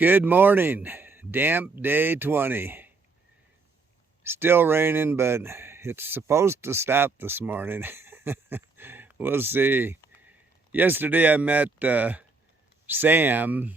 Good morning. Damp day 20. Still raining, but it's supposed to stop this morning. We'll see. Yesterday I met Sam,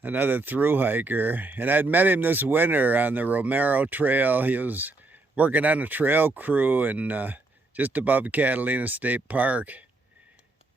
another through hiker, and I'd met him this winter on the Romero Trail. He was working on a trail crew in just above Catalina State Park.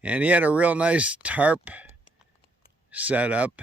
And he had a real nice tarp set up.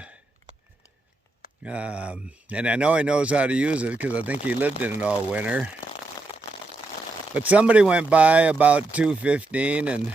And I know he knows how to use it because I think he lived in it all winter. But somebody went by about 2:15, and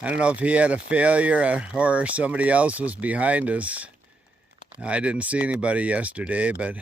I don't know if he had a failure or somebody else was behind us. I didn't see anybody yesterday, but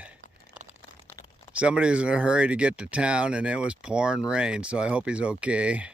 somebody was in a hurry to get to town and it was pouring rain, so I hope he's okay.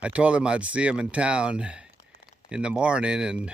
I told him I'd see him in town in the morning, and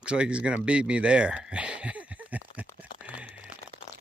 looks like he's gonna beat me there.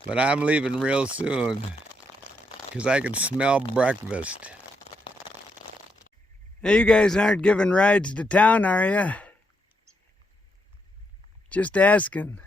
But I'm leaving real soon because I can smell breakfast. Hey, you guys aren't giving rides to town, are you? Just asking.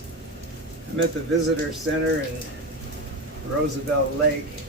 I'm at the visitor center in Roosevelt Lake.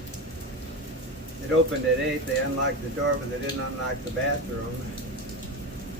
It opened at 8. They unlocked the door, but they didn't unlock the bathroom.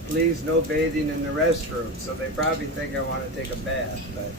Please, no bathing in the restroom. So they probably think I want to take a bath, but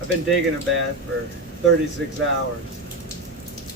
I've been taking a bath for 36 hours.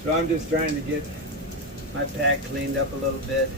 So I'm just trying to get my pack cleaned up a little bit,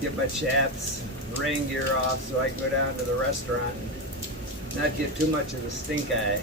get my chaps, rain gear off so I can go down to the restaurant and not get too much of the stink eye.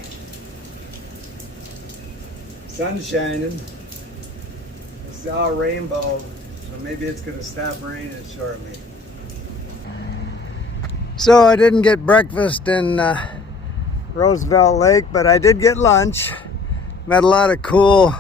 Sun's shining. It's all rainbow, so maybe it's going to stop raining shortly. So I didn't get breakfast in Roosevelt Lake, but I did get lunch. Met a lot of cool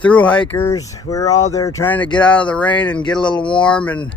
through hikers. We were all there trying to get out of the rain and get a little warm, and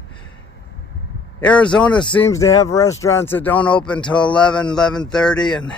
Arizona seems to have restaurants that don't open till 11:30, and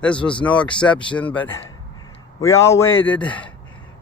this was no exception, but we all waited,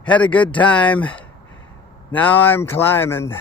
had a good time. Now I'm climbing.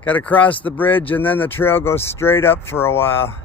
Got to cross the bridge and then the trail goes straight up for a while.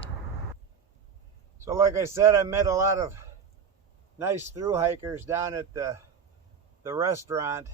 So like I said, I met a lot of nice through hikers down at the restaurant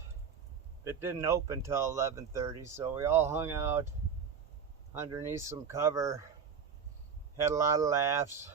that didn't open till 11:30. So we all hung out underneath some cover, had a lot of laughs.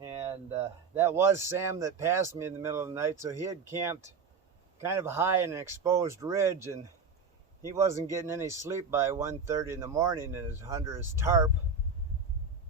And that was Sam that passed me in the middle of the night. So he had camped kind of high in an exposed ridge, and he wasn't getting any sleep by 1:30 in the morning under his tarp.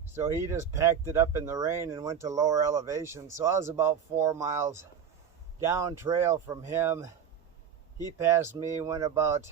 So he just packed it up in the rain and went to lower elevation. So I was about 4 miles down trail from him. He passed me, went about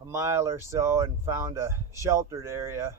a mile or so and found a sheltered area.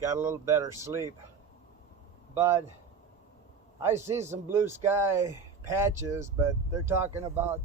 Got a little better sleep. But I see some blue sky patches, but they're talking about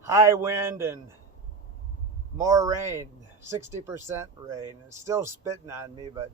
high wind and more rain, 60% rain. It's still spitting on me, but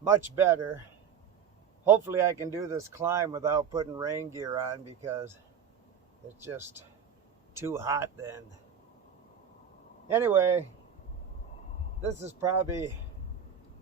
much better. Hopefully I can do this climb without putting rain gear on because it's just too hot then. Anyway, this is probably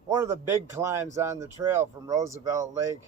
one of the big climbs on the trail from Roosevelt Lake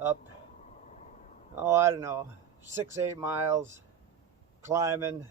up, I don't know, 6-8 miles climbing.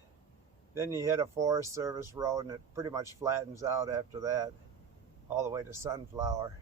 Then you hit a Forest Service road and it pretty much flattens out after that, all the way to Sunflower.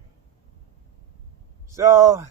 So,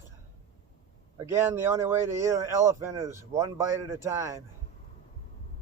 again, the only way to eat an elephant is one bite at a time.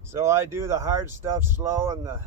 So I do the hard stuff slow and the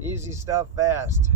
easy stuff fast.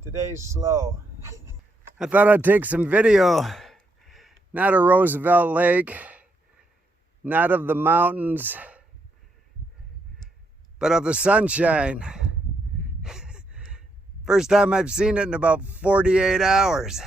Today's slow. I thought I'd take some video, not of Roosevelt Lake, not of the mountains, but of the sunshine. First time I've seen it in about 48 hours.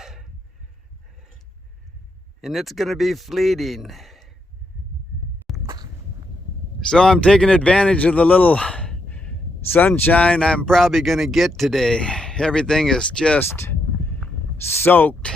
And it's gonna be fleeting. So I'm taking advantage of the little sunshine I'm probably gonna get today. Everything is just soaked.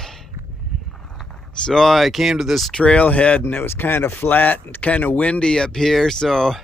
So I came to this trailhead and it was kind of flat and kind of windy up here, so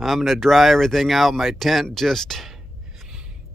I'm gonna dry everything out. My tent just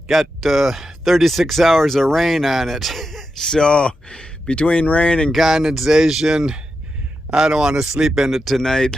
got 36 hours of rain on it. So between rain and condensation. I don't want to sleep in it tonight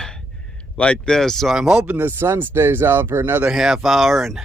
like this, so I'm hoping the sun stays out for another half hour, and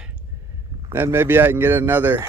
then maybe I can get another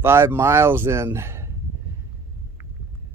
5 miles in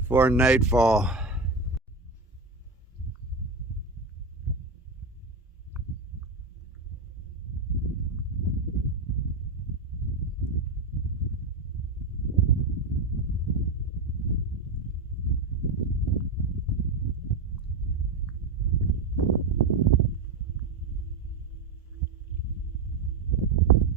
before nightfall.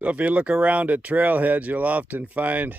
So if you look around at trailheads, you'll often find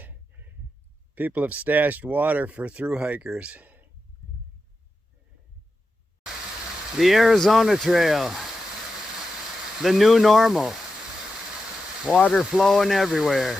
people have stashed water for through hikers. The Arizona Trail, the new normal, water flowing everywhere.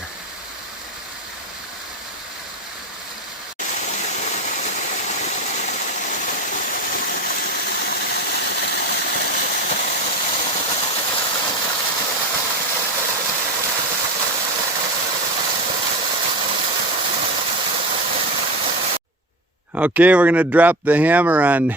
Okay, we're gonna drop the hammer on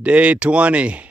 day 20.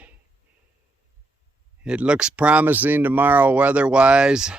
It looks promising tomorrow weather-wise.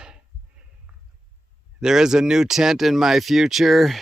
There is a new tent in my future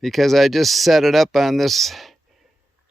because I just set it up on this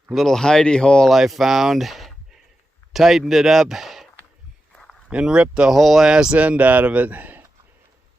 little hidey hole I found, tightened it up, and ripped the whole ass end out of it.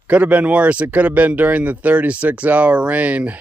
Could have been worse. It could have been during the 36-hour rain.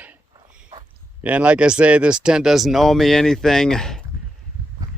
And like I say, this tent doesn't owe me anything.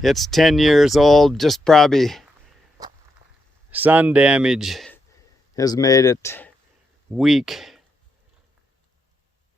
It's 10 years old, just probably sun damage has made it weak.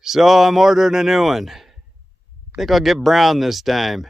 So I'm ordering a new one. I think I'll get brown this time.